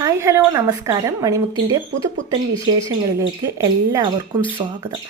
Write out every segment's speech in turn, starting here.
Hi hello നമസ്കാരം. മണിമുത്തിൻ്റെ പുതുപുത്തൻ വിശേഷങ്ങളിലേക്ക് എല്ലാവർക്കും സ്വാഗതം.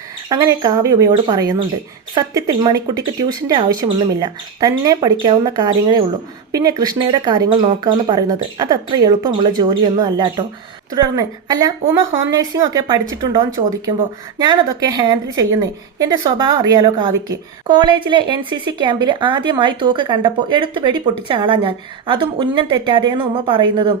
അങ്ങനെ കാവ്യ ഉമയോട് പറയുന്നുണ്ട്, സത്യത്തിൽ മണിക്കുട്ടിക്ക് ട്യൂഷൻ്റെ ആവശ്യമൊന്നുമില്ല, തന്നെ പഠിക്കാവുന്ന കാര്യങ്ങളേ ഉള്ളൂ. പിന്നെ കൃഷ്ണയുടെ കാര്യങ്ങൾ നോക്കാമെന്ന് പറയുന്നത് അതത്ര എളുപ്പമുള്ള ജോലിയൊന്നും അല്ല കേട്ടോ. തുടർന്ന്, അല്ല ഉമ ഹോം നഴ്സിംഗ് ഒക്കെ പഠിച്ചിട്ടുണ്ടോ എന്ന് ചോദിക്കുമ്പോൾ, ഞാനതൊക്കെ ഹാൻഡിൽ ചെയ്യുന്നേ, എൻ്റെ സ്വഭാവം അറിയാലോ കാവ്യയ്ക്ക്. കോളേജിലെ NCC ക്യാമ്പിൽ ആദ്യമായി തൂക്ക് കണ്ടപ്പോൾ എടുത്തു വെടി പൊട്ടിച്ച ആളാ ഞാൻ, അതും ഉന്നം തെറ്റാതെയെന്ന് ഉമ്മ പറയുന്നതും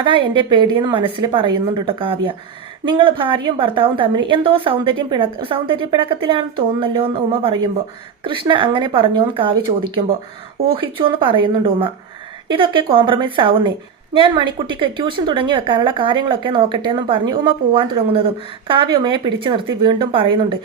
അതാ എൻ്റെ പേടിയെന്ന് മനസ്സിൽ പറയുന്നുണ്ട് കേട്ടോ കാവ്യ. നിങ്ങൾ ഭാര്യയും ഭർത്താവും തമ്മിൽ എന്തോ സൗന്ദര്യ പിണക്കത്തിലാണെന്ന് തോന്നുന്നല്ലോ എന്ന് ഉമ്മ പറയുമ്പോൾ, കൃഷ്ണ അങ്ങനെ പറഞ്ഞോ എന്ന് കാവ്യ ചോദിക്കുമ്പോൾ, ഊഹിച്ചു എന്ന് പറയുന്നുണ്ട് ഉമ്മ. ഇതൊക്കെ കോംപ്രമൈസ് ആവുന്നേ, ഞാൻ മണിക്കുട്ടിക്ക് ട്യൂഷൻ തുടങ്ങി വെക്കാനുള്ള കാര്യങ്ങളൊക്കെ നോക്കട്ടെ എന്നും പറഞ്ഞ് ഉമ്മ പോവാൻ തുടങ്ങുന്നതും കാവ്യ ഉമ്മയെ പിടിച്ചു നിർത്തി വീണ്ടും പറയുന്നുണ്ട്,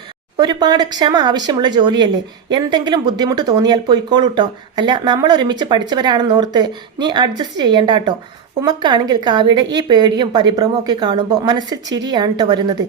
ഒരുപാട് ക്ഷമ ആവശ്യമുള്ള ജോലിയല്ലേ, എന്തെങ്കിലും ബുദ്ധിമുട്ട് തോന്നിയാൽ പൊയ്ക്കോളൂട്ടോ, അല്ല നമ്മൾ ഒരുമിച്ച് പഠിച്ചവരാണെന്നോർത്ത് നീ അഡ്ജസ്റ്റ് ചെയ്യേണ്ട കേട്ടോ. ഉമ്മക്കാണെങ്കിൽ കാവ്യയുടെ ഈ പേടിയും പരിഭ്രമവും ഒക്കെ കാണുമ്പോൾ മനസ്സിൽ ചിരിയാണ് കേട്ടോ വരുന്നത്.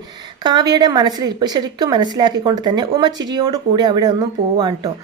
കാവ്യയുടെ മനസ്സിലിരിപ്പ് ശരിക്കും മനസ്സിലാക്കിക്കൊണ്ട് തന്നെ ഉമ്മ ചിരിയോടുകൂടി അവിടെ ഒന്നും പോവാണ് കേട്ടോ.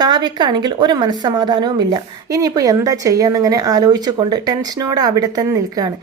കാവ്യക്കാണെങ്കിൽ ഒരു മനസ്സമാധാനവുമില്ല. ഇനിയിപ്പോൾ എന്താ ചെയ്യാന്നിങ്ങനെ ആലോചിച്ചുകൊണ്ട് ടെൻഷനോടെ അവിടെ തന്നെ നിൽക്കുകയാണ്.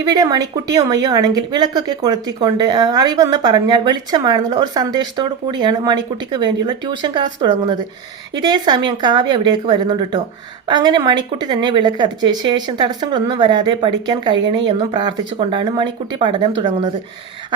ഇവിടെ മണിക്കുട്ടിയോ ഉമ്മയോ ആണെങ്കിൽ വിളക്കൊക്കെ കൊളുത്തിക്കൊണ്ട് അറിവെന്ന് പറഞ്ഞാൽ വെളിച്ചമാണെന്നുള്ള ഒരു സന്ദേശത്തോടു കൂടിയാണ് മണിക്കുട്ടിക്ക് വേണ്ടിയുള്ള ട്യൂഷൻ ക്ലാസ് തുടങ്ങുന്നത്. ഇതേ സമയം കാവ്യ അവിടേക്ക് വരുന്നുണ്ട് കേട്ടോ. അങ്ങനെ മണിക്കുട്ടി തന്നെ വിളക്ക് കത്തിച്ച് ശേഷം തടസ്സങ്ങളൊന്നും വരാതെ പഠിക്കാൻ കഴിയണേ എന്നും പ്രാർത്ഥിച്ചുകൊണ്ടാണ് മണിക്കുട്ടി പഠനം തുടങ്ങുന്നത്.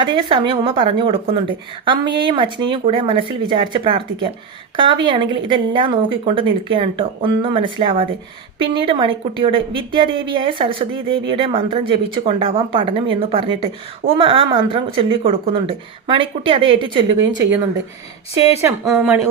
അതേസമയം ഉമ്മ പറഞ്ഞു കൊടുക്കുന്നുണ്ട്, അമ്മയെയും അച്ഛനെയും കൂടെ മനസ്സിൽ വിചാരിച്ച് പ്രാർത്ഥിക്കാൻ. കാവ്യയാണെങ്കിൽ ഇതെല്ലാം നോക്കിക്കൊണ്ട് നിൽക്കുകയാണ് കേട്ടോ, ഒന്നും മനസ്സിലാവാതെ. പിന്നീട് മണിക്കുട്ടിയോട് വിദ്യാദേവിയായ സരസ്വതി ദേവിയുടെ മന്ത്രം ജപിച്ചു കൊണ്ടാവാം പഠനം എന്ന് പറഞ്ഞിട്ട് ഉമ്മ ആ മന്ത്രം ചൊല്ലിക്കൊടുക്കുന്നുണ്ട്. മണിക്കുട്ടി അത് ഏറ്റു ചൊല്ലുകയും ചെയ്യുന്നുണ്ട്. ശേഷം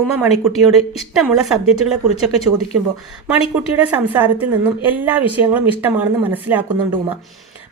ഉമ്മ മണിക്കുട്ടിയോട് ഇഷ്ടമുള്ള സബ്ജക്റ്റുകളെ കുറിച്ചൊക്കെ ചോദിക്കുമ്പോൾ മണിക്കുട്ടിയുടെ സംസാരത്തിൽ നിന്നും എല്ലാ വിഷയങ്ങളും ഇഷ്ടമാണെന്ന് മനസ്സിലാക്കുന്നുണ്ട് ഉമ്മ.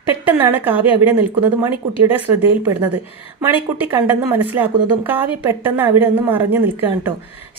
പെട്ടെന്നാണ് കാവ്യ അവിടെ നിൽക്കുന്നത് മണിക്കുട്ടിയുടെ ശ്രദ്ധയിൽപ്പെടുന്നത്. മണിക്കുട്ടി കണ്ടെന്ന് മനസ്സിലാക്കുന്നതും കാവ്യ പെട്ടെന്ന് അവിടെ നിന്ന് മറഞ്ഞു നിൽക്കുകയാണ് കേട്ടോ.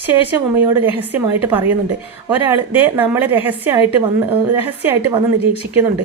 ശേഷം ഉമ്മയോട് രഹസ്യമായിട്ട് പറയുന്നുണ്ട്, ഒരാൾ നമ്മളെ രഹസ്യമായിട്ട് വന്ന് നിരീക്ഷിക്കുന്നുണ്ട്.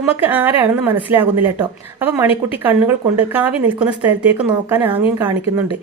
ഉമ്മക്ക് ആരാണെന്ന് മനസ്സിലാകുന്നില്ല കേട്ടോ. അപ്പോൾ മണിക്കുട്ടി കണ്ണുകൾ കൊണ്ട് കാവ്യ നിൽക്കുന്ന സ്ഥലത്തേക്ക് നോക്കാൻ ആംഗ്യം കാണിക്കുന്നുണ്ട്.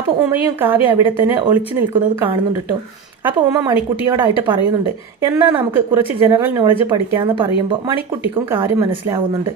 അപ്പോൾ ഉമ്മയും കാവ്യ അവിടെ തന്നെ ഒളിച്ചു നിൽക്കുന്നത് കാണുന്നുണ്ട് കേട്ടോ. അപ്പോൾ ഉമ്മ മണിക്കുട്ടിയോടായിട്ട് പറയുന്നുണ്ട്, എന്നാൽ നമുക്ക് കുറച്ച് ജനറൽ നോളജ് പഠിക്കാമെന്ന് പറയുമ്പോൾ മണിക്കുട്ടിക്കും കാര്യം മനസ്സിലാവുന്നുണ്ട്.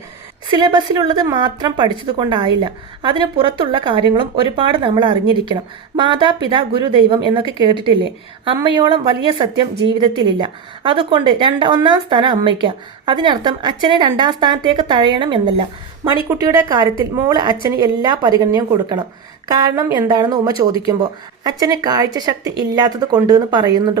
സിലബസിലുള്ളത് മാത്രം പഠിച്ചത് കൊണ്ടായില്ല, അതിന് പുറത്തുള്ള കാര്യങ്ങളും ഒരുപാട് നമ്മൾ അറിഞ്ഞിരിക്കണം. മാതാപിതാ ഗുരുദൈവം എന്നൊക്കെ കേട്ടിട്ടില്ലേ? അമ്മയോളം വലിയ സത്യം ജീവിതത്തിലില്ല. അതുകൊണ്ട് ഒന്നാം സ്ഥാനം അമ്മയ്ക്ക. അതിനർത്ഥം അച്ഛനെ രണ്ടാം സ്ഥാനത്തേക്ക് തഴയണം എന്നല്ല. മണിക്കുട്ടിയുടെ കാര്യത്തിൽ മോള് അച്ഛന് എല്ലാ പരിഗണനയും കൊടുക്കണം. കാരണം എന്താണെന്ന് ഉമ്മ ചോദിക്കുമ്പോൾ, അച്ഛന് കാഴ്ചശക്തി ഇല്ലാത്തത് കൊണ്ടെന്ന് പറയുന്നുണ്ട്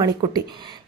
മണിക്കുട്ടി.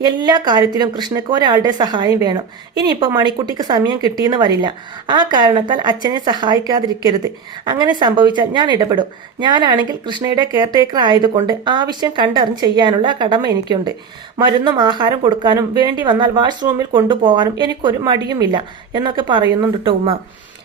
എല്ലാ കാര്യത്തിലും കൃഷ്ണക്ക് ഒരാളുടെ സഹായം വേണം. ഇനിയിപ്പോൾ മണിക്കുട്ടിക്ക് സമയം കിട്ടിയെന്ന് വരില്ല. ആ കാരണത്താൽ അച്ഛനെ സഹായിക്കാതിരിക്കരുത്. അങ്ങനെ സംഭവിച്ചാൽ ഞാൻ ഇടപെടും. ഞാനാണെങ്കിൽ കൃഷ്ണയുടെ കെയർടേക്കർ ആയതുകൊണ്ട് ആവശ്യം കണ്ടറിഞ്ഞ് ചെയ്യാനുള്ള കടമ എനിക്കുണ്ട്. മരുന്നും ആഹാരം കൊടുക്കാനും വേണ്ടി വന്നാൽ വാഷ്റൂമിൽ കൊണ്ടുപോകാനും എനിക്കൊരു മടിയുമില്ല എന്നൊക്കെ പറയുന്നുണ്ട് കേട്ടോ ഉമ്മ.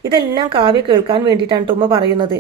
ഇതെല്ലാം കാവ്യ കേൾക്കാൻ വേണ്ടിയിട്ടാണ് ഉമ്മ പറയുന്നത്.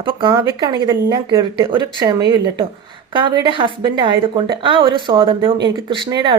അപ്പോൾ കാവ്യക്കാണെങ്കിൽ ഇതെല്ലാം കേട്ടിട്ട് ഒരു ക്ഷമയും ഇല്ല കേട്ടോ. കാവ്യയുടെ ഹസ്ബൻഡ് ആയതുകൊണ്ട് ആ ഒരു സ്വാതന്ത്ര്യവും എനിക്ക് കൃഷ്ണയുടെ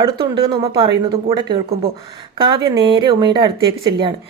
അടുത്തുണ്ട് എന്ന് ഉമ്മ പറയുന്നതും കൂടെ കേൾക്കുമ്പോൾ കാവ്യ നേരെ ഉമ്മയുടെ അടുത്തേക്ക് ചെല്ലുകയാണ്.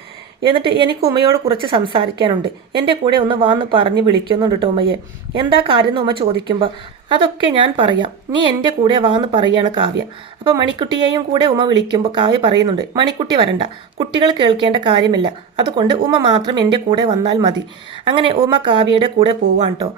എന്നിട്ട് എനിക്ക് ഉമ്മയോട് കുറച്ച് സംസാരിക്കാനുണ്ട്, എൻ്റെ കൂടെ ഒന്ന് വാന്ന് പറഞ്ഞ് വിളിക്കുന്നുണ്ട് കേട്ടോ ഉമ്മയെ. എന്താ കാര്യം എന്ന് ഉമ്മ ചോദിക്കുമ്പോൾ, അതൊക്കെ ഞാൻ പറയാം, നീ എൻ്റെ കൂടെ വാന്ന് പറയാണ് കാവ്യ. അപ്പോൾ മണിക്കുട്ടിയെയും കൂടെ ഉമ്മ വിളിക്കുമ്പോൾ കാവ്യ പറയുന്നുണ്ട്, മണിക്കുട്ടി വരണ്ട, കുട്ടികൾ കേൾക്കേണ്ട കാര്യമില്ല, അതുകൊണ്ട് ഉമ്മ മാത്രം എൻ്റെ കൂടെ വന്നാൽ മതി. അങ്ങനെ ഉമ്മ കാവ്യയുടെ കൂടെ പോവാണ് കേട്ടോ.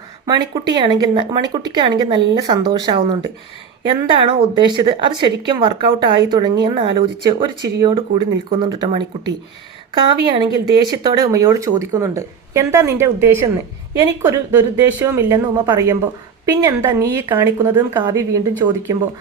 മണിക്കുട്ടിക്കാണെങ്കിൽ നല്ല സന്തോഷമാവുന്നുണ്ട്. എന്താണോ ഉദ്ദേശിച്ചത് അത് ശരിക്കും വർക്കൗട്ട് ആയി തുടങ്ങി എന്ന് ആലോചിച്ച് ഒരു ചിരിയോട് കൂടി നിൽക്കുന്നുണ്ട് കേട്ടോ മണിക്കുട്ടി. കാവ്യയാണെങ്കിൽ ദേഷ്യത്തോടെ ഉമ്മയോട് ചോദിക്കുന്നുണ്ട്, എന്താ നിന്റെ ഉദ്ദേശം എന്ന്? എനിക്കൊരു ദുരുദ്ദേശവും ഇല്ലെന്ന് ഉമ്മ പറയുമ്പോൾ, പിന്നെന്താ നീ ഈ കാണിക്കുന്നതെന്ന് കാവ്യ വീണ്ടും ചോദിക്കുമ്പോൾ,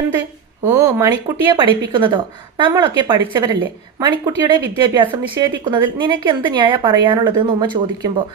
എന്ത്? ഓ, മണിക്കുട്ടിയെ പഠിപ്പിക്കുന്നതോ? നമ്മളൊക്കെ പഠിച്ചവരല്ലേ, മണിക്കുട്ടിയുടെ വിദ്യാഭ്യാസം നിഷേധിക്കുന്നതിൽ നിനക്ക് എന്ത് ന്യായ പറയാനുള്ളതെന്ന് ഉമ്മ ചോദിക്കുമ്പോൾ,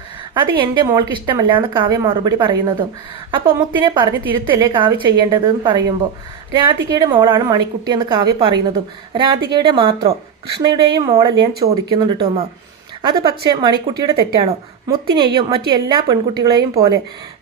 അത് എൻ്റെ മോൾക്ക് ഇഷ്ടമല്ല എന്ന് കാവ്യ മറുപടി പറയുന്നതും, അപ്പോൾ മുത്തിനെ പറഞ്ഞ് തിരുത്തല്ലേ കാവ്യ ചെയ്യേണ്ടതെന്ന് പറയുമ്പോൾ, രാധികയുടെ മോളാണ് മണിക്കുട്ടി എന്ന് കാവ്യ പറയുന്നതും, രാധികയുടെ മാത്രം കൃഷ്ണയുടെയും മോളല്ലേ എന്ന് ചോദിക്കുന്നുണ്ട് കേട്ടോ ഉമ്മ. അത് പക്ഷേ മണിക്കുട്ടിയുടെ തെറ്റാണോ? മുത്തിനെയും മറ്റു എല്ലാ പെൺകുട്ടികളെയും പോലെ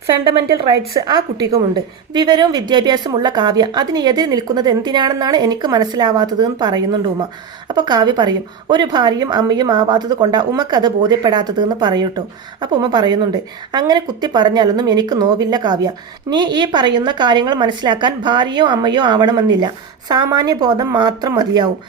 ഫണ്ടമെന്റൽ റൈറ്റ്സ് ആ കുട്ടിക്കുമുണ്ട്. വിവരവും വിദ്യാഭ്യാസമുള്ള കാവ്യ അതിന് എതിരെ നിൽക്കുന്നത് എന്തിനാണെന്നാണ് എനിക്ക് മനസ്സിലാവാത്തത് എന്ന് പറയുന്നുണ്ട് ഉമ. അപ്പോൾ കാവ്യ പറയും, ഒരു ഭാര്യയും അമ്മയും ആവാത്തത് കൊണ്ടാ ഉമ്മക്ക് അത് ബോധ്യപ്പെടാത്തത് എന്ന് പറയൂട്ടോ. അപ്പോൾ ഉമ്മ പറയുന്നുണ്ട്, അങ്ങനെ കുത്തി പറഞ്ഞാലൊന്നും എനിക്ക് നോവില്ല കാവ്യ. നീ ഈ പറയുന്ന കാര്യങ്ങൾ മനസ്സിലാക്കാൻ ഭാര്യയോ അമ്മയോ ആവണമെന്നില്ല. സാമാന്യ ബോധം മാത്രം മതിയാവും.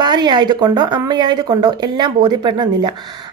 ഭാര്യയായതുകൊണ്ടോ അമ്മയായതുകൊണ്ടോ എല്ലാം ബോധ്യപ്പെടണമെന്നില്ല.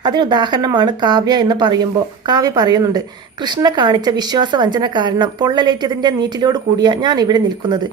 അതിനുദാഹരണമാണ് കാവ്യ എന്ന് പറയുമ്പോൾ കാവ്യ പറയുന്നുണ്ട്, കൃഷ്ണ കാണിച്ച വിശ്വാസവഞ്ചന കാരണം പൊള്ളലേറ്റതിന്റെ നീറ്റിലോട് കൂടിയ ഞാൻ ഇവിടെ നിൽക്കുന്നത്.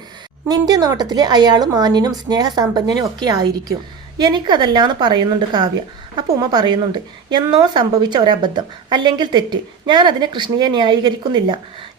നിന്റെ നോട്ടത്തിലെ അയാൾ മാന്യനും സ്നേഹസമ്പന്നനും ഒക്കെ ആയിരിക്കും. എനിക്കതല്ലാന്ന് പറയുന്നുണ്ട് കാവ്യ. അപ്പോൾ ഉമ്മ പറയുന്നുണ്ട്, എന്നോ സംഭവിച്ച ഒരബദ്ധം അല്ലെങ്കിൽ തെറ്റ്. ഞാൻ അതിനെ കൃഷ്ണയെ ന്യായീകരിക്കുന്നില്ല.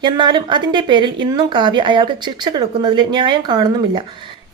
എന്നാലും അതിൻ്റെ പേരിൽ ഇന്നും കാവ്യ അയാൾക്ക് ശിക്ഷ കൊടുക്കുന്നതിൽ ന്യായം കാണുന്നുമില്ല.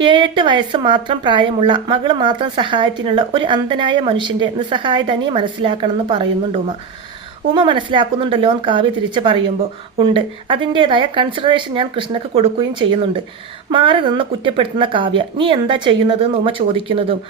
7-8 വയസ്സ് മാത്രം പ്രായമുള്ള മകള് മാത്രം സഹായത്തിനുള്ള ഒരു അന്ധനായ മനുഷ്യന്റെ നിസ്സഹായത നീ മനസ്സിലാക്കണമെന്ന് പറയുന്നുണ്ട് ഉമ്മ. ഉമ്മ മനസ്സിലാക്കുന്നുണ്ടല്ലോ എന്ന് കാവ്യ തിരിച്ചു പറയുമ്പോൾ ഉണ്ട്, അതിൻ്റെതായ കൺസിഡറേഷൻ ഞാൻ കൃഷ്ണക്ക് കൊടുക്കുകയും ചെയ്യുന്നുണ്ട്. മാറി നിന്ന് കുറ്റപ്പെടുത്തുന്ന കാവ്യ, നീ എന്താ ചെയ്യുന്നത് എന്ന് ഉമ്മ ചോദിക്കുന്നതും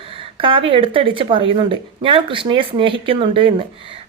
കാവ്യ എടുത്തടിച്ച് പറയുന്നുണ്ട്, ഞാൻ കൃഷ്ണയെ സ്നേഹിക്കുന്നുണ്ട് എന്ന്.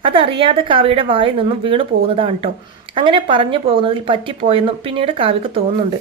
അതറിയാതെ കാവ്യയുടെ വായിൽ നിന്നും വീണു പോകുന്നതാണ് കേട്ടോ. അങ്ങനെ പറഞ്ഞു പോകുന്നതിൽ പറ്റിപ്പോയെന്നും പിന്നീട് കാവ്യക്ക് തോന്നുന്നുണ്ട്.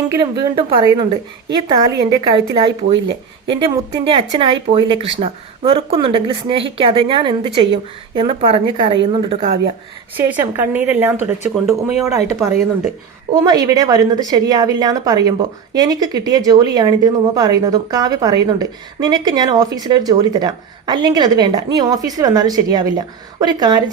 എങ്കിലും വീണ്ടും പറയുന്നുണ്ട്, ഈ താലി എൻ്റെ കഴുത്തിലായി പോയില്ലേ, എൻ്റെ മുത്തിൻ്റെ അച്ഛനായി പോയില്ലേ കൃഷ്ണ. വെറുക്കുന്നുണ്ടെങ്കിൽ സ്നേഹിക്കാതെ ഞാൻ എന്ത് ചെയ്യും എന്ന് പറഞ്ഞ് കരയുന്നുണ്ട് കാവ്യ. ശേഷം കണ്ണീരെല്ലാം തുടച്ചുകൊണ്ട് ഉമയോടായിട്ട് പറയുന്നുണ്ട്, ഉമ ഇവിടെ വരുന്നത് ശരിയാവില്ല എന്ന് പറയുമ്പോൾ എനിക്ക് കിട്ടിയ ജോലിയാണിത് എന്ന് ഉമ പറയുന്നതും കാവ്യ പറയുന്നുണ്ട്, നിനക്ക് ഞാൻ ഓഫീസിലൊരു ജോലി തരാം. അല്ലെങ്കിൽ അത് വേണ്ട, നീ ഓഫീസിൽ വന്നാലും ശരിയാവില്ല. ഒരു കാര്യം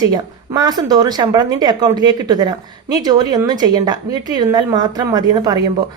ചെയ്യാം, മാസം തോറും ശമ്പളം നിന്റെ അക്കൗണ്ടിലേക്ക് ഇട്ടുതരാം. നീ ജോലിയൊന്നും ചെയ്യണ്ട, വീട്ടിലിരുന്നാൽ മാത്രം മതിയെന്ന് പറയുമ്പോൾ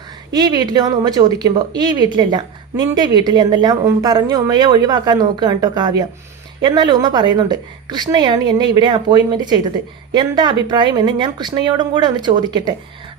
ഈ വീട്ടിലോ എന്ന് ഉമ്മ ചോദിക്കുമ്പോൾ ഈ വീട്ടിലല്ല, നിന്റെ വീട്ടിൽ എന്നെല്ലാം പറഞ്ഞു ഉമ്മയെ ഒഴിവാക്കാൻ നോക്കുകയാണ് കേട്ടോ കാവ്യ. എന്നാൽ ഉമ്മ പറയുന്നുണ്ട്, കൃഷ്ണയാണ് എന്നെ ഇവിടെ അപ്പോയിൻമെന്റ് ചെയ്തത്. എന്താ അഭിപ്രായം എന്ന് ഞാൻ കൃഷ്ണയോടും കൂടെ ഒന്ന് ചോദിക്കട്ടെ.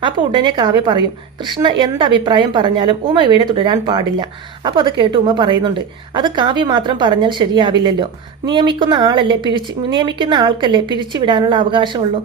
അപ്പോൾ ഉടനെ കാവ്യ പറയും, കൃഷ്ണ എന്ത് അഭിപ്രായം പറഞ്ഞാലും ഉമ്മ ഇവിടെ തുടരാൻ പാടില്ല. അപ്പോൾ അത് കേട്ട് ഉമ്മ പറയുന്നുണ്ട്, അത് കാവ്യ മാത്രം പറഞ്ഞാൽ ശരിയാവില്ലല്ലോ. നിയമിക്കുന്ന ആൾക്കല്ലേ പിരിച്ചുവിടാനുള്ള അവകാശമുള്ളൂ.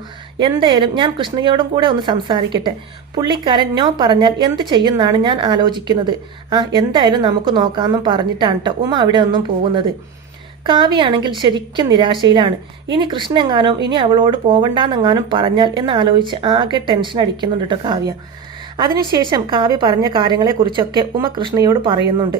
എന്തായാലും ഞാൻ കൃഷ്ണയോടും കൂടെ ഒന്ന് സംസാരിക്കട്ടെ. പുള്ളിക്കാരൻ നോ പറഞ്ഞാൽ എന്ത് ചെയ്യുമെന്നാണ് ഞാൻ ആലോചിക്കുന്നത്. എന്തായാലും നമുക്ക് നോക്കാമെന്നും പറഞ്ഞിട്ടാണ് കേട്ടോ ഉമ്മ അവിടെ ഒന്നും പോകുന്നത്. കാവ്യാണെങ്കിൽ ശരിക്കും നിരാശയിലാണ്. ഇനി കൃഷ്ണനെങ്ങാനും ഇനി അവളോട് പോവണ്ടെന്നെങ്ങാനും പറഞ്ഞാൽ എന്നാലോചിച്ച് ആകെ ടെൻഷൻ അടിക്കുന്നുണ്ട് കേട്ടോ കാവ്യ. അതിനുശേഷം കാവ്യ പറഞ്ഞ കാര്യങ്ങളെക്കുറിച്ചൊക്കെ ഉമ കൃഷ്ണയോട് പറയുന്നുണ്ട്.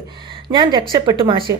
ഞാൻ രക്ഷപ്പെട്ടു മാഷെ,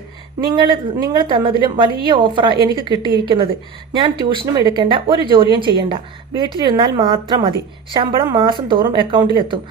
നിങ്ങൾ തന്നതിലും വലിയ ഓഫറാണ് എനിക്ക് കിട്ടിയിരിക്കുന്നത്. ഞാൻ ട്യൂഷനും എടുക്കേണ്ട, ഒരു ജോലിയും ചെയ്യണ്ട, വീട്ടിലിരുന്നാൽ മാത്രം മതി. ശമ്പളം മാസം തോറും അക്കൗണ്ടിലെത്തും.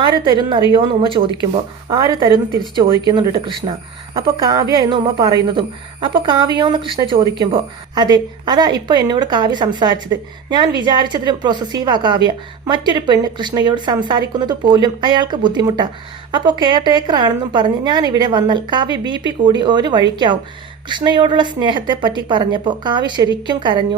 ആര് തരുന്നറിയോ എന്ന് ഉമ്മ ചോദിക്കുമ്പോൾ ആര് തരുമെന്ന് തിരിച്ച് ചോദിക്കുന്നുണ്ട് കൃഷ്ണ. അപ്പോൾ കാവ്യ എന്ന് ഉമ്മ പറയുന്നതും അപ്പോൾ കാവ്യോ എന്ന് കൃഷ്ണ ചോദിക്കുമ്പോൾ അതെ, അതാ ഇപ്പോൾ എന്നോട് കാവ്യ സംസാരിച്ചത്. ഞാൻ വിചാരിച്ചതിലും പ്രൊസസീവാ കാവ്യ. മറ്റൊരു പെണ്ണ് കൃഷ്ണയോട് സംസാരിക്കുന്നത് പോലും അയാൾക്ക് ബുദ്ധിമുട്ടാ. അപ്പോൾ കെയർ ടേക്കർ ആണെന്നും പറഞ്ഞ് ഞാൻ ഇവിടെ വന്നാൽ കാവ്യ BP കൂടി ഒരു വഴിക്കാവും. കൃഷ്ണയോടുള്ള സ്നേഹത്തെ പറ്റി പറഞ്ഞപ്പോൾ കാവ്യ ശരിക്കും കരഞ്ഞു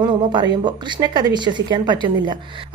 എന്ന് ഉമ്മ പറയുമ്പോൾ കൃഷ്ണയ്ക്ക് അത് വിശ്വസിക്കാൻ പറ്റുന്നില്ല.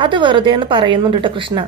അത് വെറുതെ എന്ന് പറയുന്നുണ്ട് കേട്ടോ കൃഷ്ണ.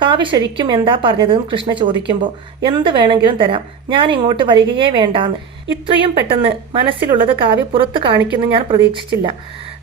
കാവ്യ ശരിക്കും എന്താ പറഞ്ഞതെന്ന് കൃഷ്ണ ചോദിക്കുമ്പോൾ എന്ത് വേണമെങ്കിലും തരാം, ഞാൻ ഇങ്ങോട്ട് വരികയേ വേണ്ടാന്ന്. ഇത്രയും പെട്ടെന്ന് മനസ്സിലുള്ളത് കാവ്യ പുറത്ത് കാണിക്കുന്നു ഞാൻ പ്രതീക്ഷിച്ചില്ല.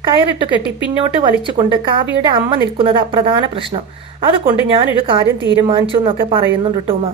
കയറിട്ടു കെട്ടി പിന്നോട്ട് വലിച്ചുകൊണ്ട് കാവ്യയുടെ അമ്മ നിൽക്കുന്നതാ പ്രധാന പ്രശ്നം. അതുകൊണ്ട് ഞാനൊരു കാര്യം തീരുമാനിച്ചു എന്നൊക്കെ പറയുന്നുണ്ട് കേട്ടോ ഉമ്മ.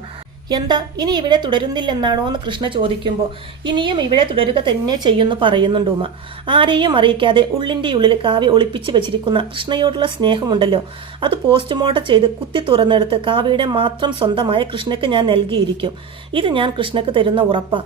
എന്താ ഇനി ഇവിടെ തുടരുന്നില്ലെന്നാണോ എന്ന് കൃഷ്ണ ചോദിക്കുമ്പോൾ ഇനിയും ഇവിടെ തുടരുക തന്നെ ചെയ്യുമെന്ന് പറയുന്നുണ്ട് ഉമ്മ. ആരെയും അറിയിക്കാതെ ഉള്ളിൻ്റെ ഉള്ളിൽ കാവ്യ ഒളിപ്പിച്ച് വെച്ചിരിക്കുന്ന കൃഷ്ണയോടുള്ള സ്നേഹമുണ്ടല്ലോ, അത് പോസ്റ്റ്മോർട്ടം ചെയ്ത് കുത്തി തുറന്നെടുത്ത് കാവ്യയുടെ മാത്രം സ്വന്തമായ കൃഷ്ണയ്ക്ക് ഞാൻ നൽകിയിരിക്കും. ഇത് ഞാൻ കൃഷ്ണക്ക് തരുന്ന ഉറപ്പാ.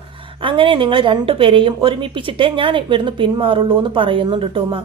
അങ്ങനെ നിങ്ങൾ രണ്ടുപേരെയും ഒരുമിപ്പിച്ചിട്ടേ ഞാൻ ഇവിടുന്ന് പിന്മാറുള്ളൂ എന്ന് പറയുന്നുണ്ട് കേട്ടോ ഉമ്മ.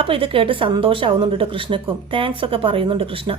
അപ്പോൾ ഇത് കേട്ട് സന്തോഷമാവുന്നുണ്ട് കേട്ടോ കൃഷ്ണക്കും. താങ്ക്സ് ഒക്കെ പറയുന്നുണ്ട് കൃഷ്ണ.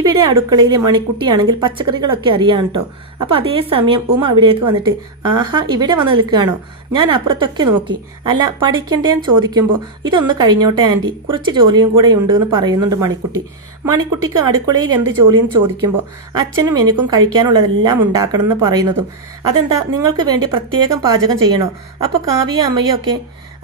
ഇവിടെ അടുക്കളയിലെ മണിക്കുട്ടിയാണെങ്കിൽ പച്ചക്കറികളൊക്കെ അറിയാം കേട്ടോ. അപ്പോൾ അതേസമയം ഉമ്മ അവിടേക്ക് വന്നിട്ട് ആഹാ ഇവിടെ വന്ന് നിൽക്കുകയാണോ, ഞാൻ അപ്പുറത്തൊക്കെ നോക്കി. അല്ല പഠിക്കണ്ടേന്ന് ചോദിക്കുമ്പോൾ ഇതൊന്ന് കഴിഞ്ഞോട്ടെ ആൻറ്റി, കുറച്ച് ജോലിയും കൂടെ ഉണ്ട് എന്ന് പറയുന്നുണ്ട് മണിക്കുട്ടി. മണിക്കുട്ടിക്ക് അടുക്കളയിൽ എന്ത് ജോലിയെന്ന് ചോദിക്കുമ്പോൾ അച്ഛനും എനിക്കും കഴിക്കാനുള്ളതെല്ലാം ഉണ്ടാക്കണം എന്ന് പറയുന്നതും അതെന്താ നിങ്ങൾക്ക് വേണ്ടി പ്രത്യേകം പാചകം ചെയ്യണോ, അപ്പോൾ കാവ്യ അമ്മയും ഒക്കെ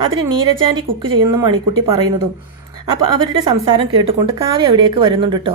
അതിന് നീരജാൻറ്റി കുക്ക് ചെയ്യുന്ന മണിക്കുട്ടി പറയുന്നതും. അപ്പോൾ അവരുടെ സംസാരം കേട്ടുകൊണ്ട് കാവ്യ അവിടേക്ക് വരുന്നുണ്ട് കേട്ടോ.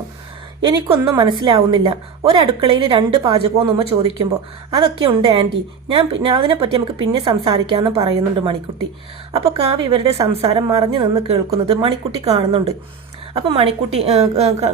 എനിക്കൊന്നും മനസ്സിലാവുന്നില്ല, ഒരടുക്കളയിൽ 2 പാചകവും ഉമ്മ ചോദിക്കുമ്പോൾ അതൊക്കെ ഉണ്ട് ആൻറ്റി, ഞാൻ അതിനെപ്പറ്റി നമുക്ക് പിന്നെ സംസാരിക്കാമെന്ന് പറയുന്നുണ്ട് മണിക്കുട്ടി. അപ്പോൾ കാവ്യ ഇവരുടെ സംസാരം മറഞ്ഞു നിന്ന് കേൾക്കുന്നത് മണിക്കുട്ടി കാണുന്നുണ്ട്. അപ്പോൾ മണിക്കുട്ടി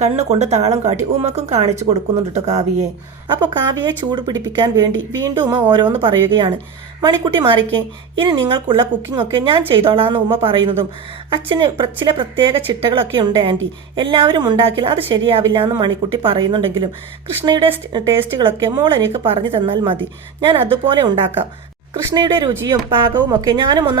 കണ്ണുകൊണ്ട് താളം കാട്ടി ഉമ്മക്കും കാണിച്ചു കൊടുക്കുന്നുണ്ട് കേട്ടോ കാവ്യയെ. അപ്പോൾ കാവ്യയെ ചൂട് പിടിപ്പിക്കാൻ വേണ്ടി വീണ്ടും ഉമ്മ ഓരോന്ന് പറയുകയാണ്. മണിക്കുട്ടി മാറിക്കേ, ഇനി നിങ്ങൾക്കുള്ള കുക്കിംഗ് ഒക്കെ ഞാൻ ചെയ്തോളാന്ന് ഉമ്മ പറയുന്നതും അച്ഛന് ചില പ്രത്യേക ചിട്ടകളൊക്കെ ഉണ്ട് ആൻറ്റി, എല്ലാവരും ഉണ്ടാക്കിയാൽ അത് ശരിയാവില്ല എന്ന് മണിക്കുട്ടി പറയുന്നുണ്ടെങ്കിലും കൃഷ്ണയുടെ ടേസ്റ്റുകളൊക്കെ മോൾ എനിക്ക് പറഞ്ഞു തന്നാൽ മതി, ഞാൻ അതുപോലെ ഉണ്ടാക്കാം. കൃഷ്ണയുടെ രുചിയും പാകവും ഒക്കെ ഞാനും ഒന്ന്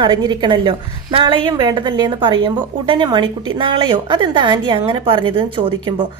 അറിഞ്ഞിരിക്കണമല്ലോ, നാളെയും വേണ്ടതല്ലേ എന്ന് പറയുമ്പോൾ ഉടനെ മണിക്കുട്ടി നാളെയോ, അതെന്താ ആൻറ്റി അങ്ങനെ പറഞ്ഞതെന്ന് ചോദിക്കുമ്പോൾ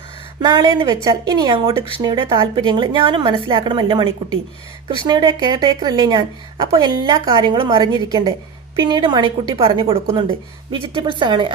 നാളെയെന്ന് വെച്ചാൽ ഇനി അങ്ങോട്ട് കൃഷ്ണയുടെ താല്പര്യങ്ങൾ ഞാനും മനസ്സിലാക്കണമല്ലോ മണിക്കുട്ടി, കൃഷ്ണയുടെ കെയർ ടേക്കർ അല്ലേ ഞാൻ, അപ്പോൾ എല്ലാ കാര്യങ്ങളും അറിഞ്ഞിരിക്കണ്ടേ. പിന്നീട് മണിക്കുട്ടി പറഞ്ഞു കൊടുക്കുന്നുണ്ട്, വെജിറ്റബിൾസ് ആണ്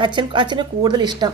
അച്ഛന് കൂടുതൽ ഇഷ്ടം,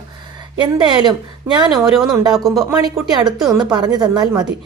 എന്തായാലും ഞാൻ ഓരോന്നും ഉണ്ടാക്കുമ്പോൾ മണിക്കുട്ടി അടുത്ത് നിന്ന് പറഞ്ഞു തന്നാൽ മതി,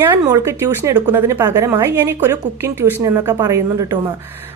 ഞാൻ മോൾക്ക് ട്യൂഷൻ എടുക്കുന്നതിന് പകരമായി എനിക്കൊരു കുക്കിംഗ് ട്യൂഷൻ എന്നൊക്കെ പറയുന്നുണ്ട് ടോമ.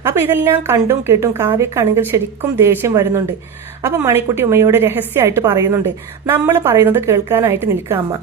അപ്പോൾ ഇതെല്ലാം കണ്ടും കേട്ടും കാവ്യക്കാണെങ്കിൽ ശരിക്കും ദേഷ്യം വരുന്നുണ്ട്. അപ്പം മണിക്കുട്ടി ഉമ്മയോട് രഹസ്യമായിട്ട് പറയുന്നുണ്ട്, നമ്മൾ പറയുന്നത് കേൾക്കാനായിട്ട് നിൽക്കുക അമ്മ,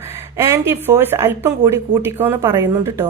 ആൻറ്റി ഫോഴ്സ് അല്പം കൂടി കൂട്ടിക്കോ എന്ന് പറയുന്നുണ്ട് കേട്ടോ.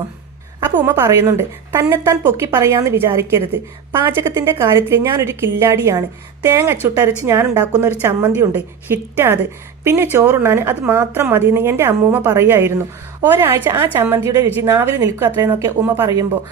അപ്പോൾ ഉമ്മ പറയുന്നുണ്ട്, തന്നെത്താൻ പൊക്കി പറയാമെന്ന് വിചാരിക്കരുത്, പാചകത്തിൻ്റെ കാര്യത്തിൽ ഞാനൊരു കില്ലാടിയാണ്, തേങ്ങ ചുട്ടരച്ച് ഞാൻ ഉണ്ടാക്കുന്ന ഒരു ചമ്മന്തി ഉണ്ട്, ഹിറ്റാത്, പിന്നെ ചോറുണ്ണാൻ അത് മാത്രം മതിയെന്ന് എൻ്റെ അമ്മൂമ്മ പറയുമായിരുന്നു, ഒരാഴ്ച ആ ചമ്മന്തിയുടെ രുചി നാവിൽ നിൽക്കും അത്രയെന്നൊക്കെ ഉമ്മ പറയുമ്പോൾ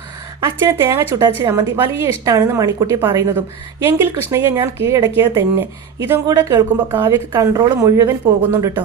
അച്ഛന് തേങ്ങ ചുട്ടരച്ച ചമ്മന്തി വലിയ ഇഷ്ടമാണെന്ന് മണിക്കുട്ടി പറയുന്നതും എങ്കിൽ കൃഷ്ണയെ ഞാൻ കീഴടക്കിയത് തന്നെ. ഇതും കൂടെ കേൾക്കുമ്പോൾ കാവ്യക്ക് കൺട്രോൾ മുഴുവൻ പോകുന്നുണ്ട് കേട്ടോ.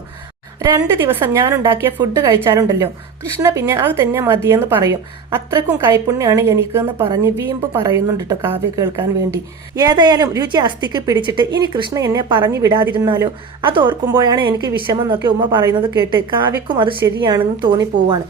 2 ദിവസം ഞാനുണ്ടാക്കിയ ഫുഡ് കഴിച്ചാലുണ്ടല്ലോ കൃഷ്ണ പിന്നെ അത് തന്നെ മതിയെന്ന് പറയും, അത്രക്കും കൈപ്പുണ്യാണ് എനിക്കെന്ന് പറഞ്ഞ് വീമ്പ് പറയുന്നുണ്ട് കേട്ടോ കാവ്യ കേൾക്കാൻ വേണ്ടി. ഏതായാലും രുചി അസ്ഥിക്ക് പിടിച്ചിട്ട് ഇനി കൃഷ്ണ എന്നെ പറഞ്ഞു വിടാതിരുന്നാലോ, അത് ഓർക്കുമ്പോഴാണ് എനിക്ക് വിഷമം എന്നൊക്കെ ഉമ്മ പറയുന്നത് കേട്ട് കാവ്യക്കും അത് ശരിയാണെന്ന് തോന്നിപ്പോവാണ്.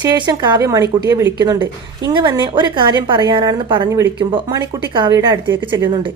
ശേഷം കാവ്യ മണിക്കുട്ടിയെ വിളിക്കുന്നുണ്ട്. ഇങ്ങ് വന്നെ ഒരു കാര്യം പറയാനാണെന്ന് പറഞ്ഞു വിളിക്കുമ്പോൾ മണിക്കുട്ടി കാവ്യയുടെ അടുത്തേക്ക് ചെല്ലുന്നുണ്ട്.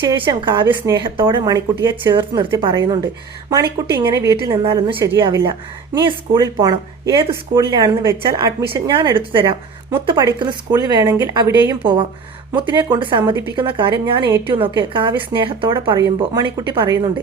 ശേഷം കാവ്യ സ്നേഹത്തോടെ മണിക്കുട്ടിയെ ചേർത്ത് നിർത്തി പറയുന്നുണ്ട്, മണിക്കുട്ടി ഇങ്ങനെ വീട്ടിൽ നിന്നാലൊന്നും ശരിയാവില്ല, നീ സ്കൂളിൽ പോകണം, ഏത് സ്കൂളിലാണെന്ന് വെച്ചാൽ അഡ്മിഷൻ ഞാൻ എടുത്തു തരാം, മുത്ത് പഠിക്കുന്ന സ്കൂളിൽ വേണമെങ്കിൽ അവിടെയും പോവാം, മുത്തിനെ കൊണ്ട് സമ്മതിപ്പിക്കുന്ന കാര്യം ഞാൻ ഏറ്റു എന്നൊക്കെ കാവ്യ സ്നേഹത്തോടെ പറയുമ്പോൾ മണിക്കുട്ടി പറയുന്നുണ്ട്,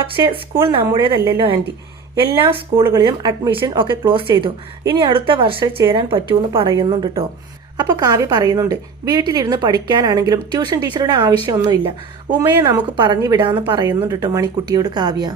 പക്ഷേ സ്കൂൾ നമ്മുടേതല്ലല്ലോ ആൻറ്റി, എല്ലാ സ്കൂളുകളിലും അഡ്മിഷൻ ഒക്കെ ക്ലോസ് ചെയ്തു, ഇനി അടുത്ത വർഷം ചേരാൻ പറ്റൂന്ന് പറയുന്നുണ്ട് കേട്ടോ. അപ്പോൾ കാവ്യ പറയുന്നുണ്ട്, വീട്ടിലിരുന്ന് പഠിക്കാനാണെങ്കിലും ട്യൂഷൻ ടീച്ചറുടെ ആവശ്യമൊന്നുമില്ല, ഉമ്മയെ നമുക്ക് പറഞ്ഞു വിടാമെന്ന് പറയുന്നുണ്ട് കേട്ടോ മണിക്കുട്ടിയോട് കാവ്യ.